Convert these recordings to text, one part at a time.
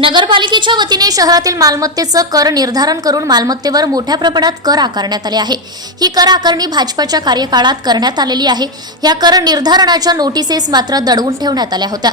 नगरपालिकेच्या वतीने शहरातील मालमत्तेचं कर निर्धारण करून मालमत्तेवर मोठ्या प्रमाणात कर आकारण्यात आले आहे। ही कर आकारणी भाजपच्या कार्यकाळात करण्यात आलेली आहे। या कर निर्धारणाच्या नोटिसेस मात्र दडवून ठेवण्यात आल्या होत्या।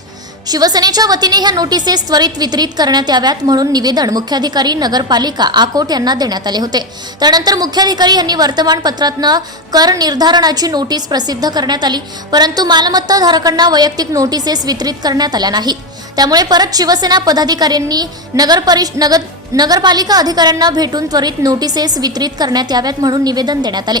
शिवसेनेच्या वतीने ह्या नोटिसेस त्वरित वितरित करण्यात याव्यात म्हणून निवेदन मुख्याधिकारी नगरपालिका आकोट यांना देण्यात आले होते। त्यानंतर मुख्याधिकारी यांनी वर्तमानपत्रातनं कर निर्धारणाची नोटीस प्रसिद्ध करण्यात आली, परंतु मालमत्ता धारकांना वैयक्तिक नोटिसेस वितरित करण्यात आल्या नाहीत। त्यामुळे परत शिवसेना पदाधिकाऱ्यांनी नगरपालिका अधिकाऱ्यांना भेटून त्वरित नोटिसेस वितरित करण्यात याव्यात म्हणून निवेदन देण्यात आले।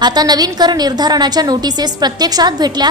आता नवीन कर निर्धारणाच्या नोटिसेस प्रत्यक्षात भेटल्या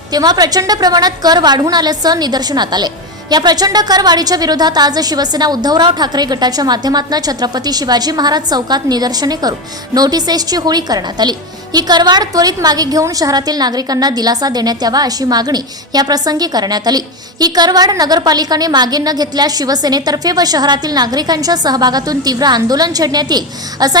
तेव्हा प्रचंड प्रमाणात कर वाढून आल्याचं निदर्शनात आले। या प्रचंड करवाढीच्या विरोधात आज शिवसेना उद्धवराव ठाकरे गटाच्या माध्यमातून छत्रपती शिवाजी महाराज चौकात निदर्शने करून नोटिसेसची होळी करण्यात आली। ही करवाढ त्वरित मागे घेऊन शहरातील नागरिकांना दिलासा देण्यात यावा अशी मागणी या प्रसंगी करण्यात आली। ही करवाढ नगरपालिकेने मागे न घेतल्यास शिवसेनेतर्फे व शहरातील नागरिकांच्या सहभागातून तीव्र आंदोलन छेडण्यात येईल असा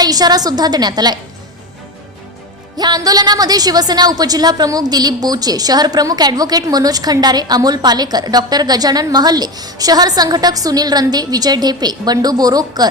इशारा सुद्धा देण्यात आलाय। या आंदोलनामध्ये शिवसेना उपजिल्हा प्रमुख दिलीप बोचे, शहर प्रमुख ॲडव्होकेट मनोज खंडारे, अमोल पालेकर, डॉक्टर गजानन महल्ले, शहर संघटक सुनील रंदे, विजय ढेपे, बंडू बोरोकर,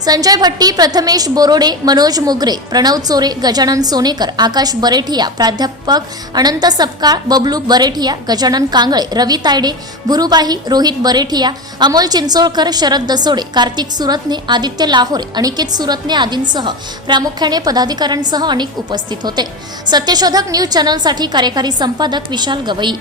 संजय भट्टी, प्रथमेश बोरोडे, मनोज मुगरे, प्रणव चोरे, गजानन सोनेकर, आकाश बरेठिया, प्राध्यापक अनंत सपकाळ, बबलू बरेठिया, गजानन कांगळे, रवी तायडे, भुरुबाई, रोहित बरेठिया, अमोल चिंचोळकर, शरद दसोडे, कार्तिक सुरतने, आदित्य लाहोरे, अनिकेत सुरतने आदींसह प्रामुख्याने पदाधिकाऱ्यांसह अनेक उपस्थित होते। सत्यशोधक न्यूज चॅनलसाठी कार्यकारी संपादक विशाल गवई।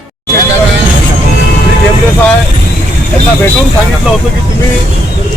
त्यांना भेटून सांगितलं होतं की तुम्ही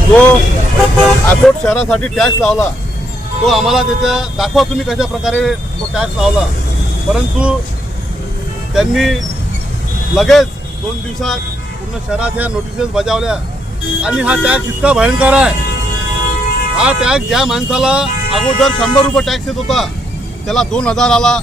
जो आकोट शहरासाठी टॅक्स लावला तो आम्हाला त्याच्या दाखवा, तुम्ही कशा प्रकारे तो टॅक्स लावला। परंतु त्यांनी लगेच 2 दिवसात पूर्ण शहरात ह्या नोटिसेस बजावल्या आणि हा टॅक्स इतका भयंकर आहे। हा टॅक्स ज्या माणसाला अगोदर 100 रुपये टॅक्स येत होता त्याला 2000 आला,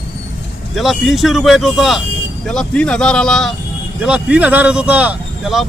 ज्याला 300 रुपये येत होता त्याला 3000 आला, ज्याला 3000 येत होता त्याला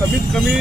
कमीत कमी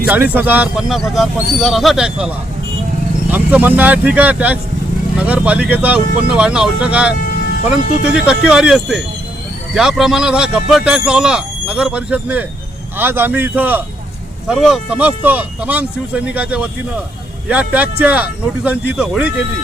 40,000, 50,000, 25,000 असा टॅक्स आला। आमचं म्हणणं आहे ठीक आहे, टॅक्स नगरपालिकेचा उत्पन्न वाढणं आवश्यक आहे, परंतु त्याची टक्केवारी असते। ज्या प्रमाणात हा गब्बर टॅक्स लावला नगर परिषदने, आज आम्ही इथं तमाम शिवसैनिकाच्या वतीनं या टॅक्सच्या नोटिसांची इथं होळी केली।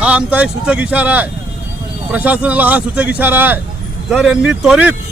हा आमचा एक सूचक इशारा आहे, प्रशासनाला हा सूचक इशारा आहे। जर यांनी त्वरित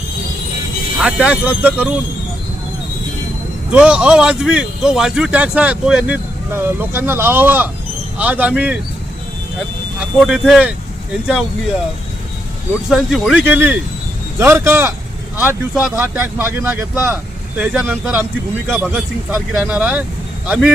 हा टॅक्स रद्द करून जो वाजवी टॅक्स आहे तो यांनी लोकांना लावावा। आज आम्ही आकोट येथे यांच्या नोटिसांची होळी केली। जर का 8 दिवसात हा टॅक्स मागे ना घेतला तर याच्यानंतर आमची भूमिका भगतसिंग सारखी राहणार आहे। आम्ही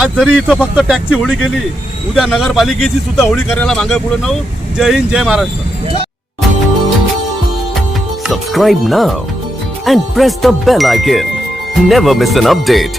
आज जरी इथं फक्त टॅक्सची होळी केली, उद्या नगरपालिकेची सुद्धा होळी करायला मागे पुढे नऊ। जय हिंद, जय Maharashtra. Subscribe now and press the bell icon. Never miss an update.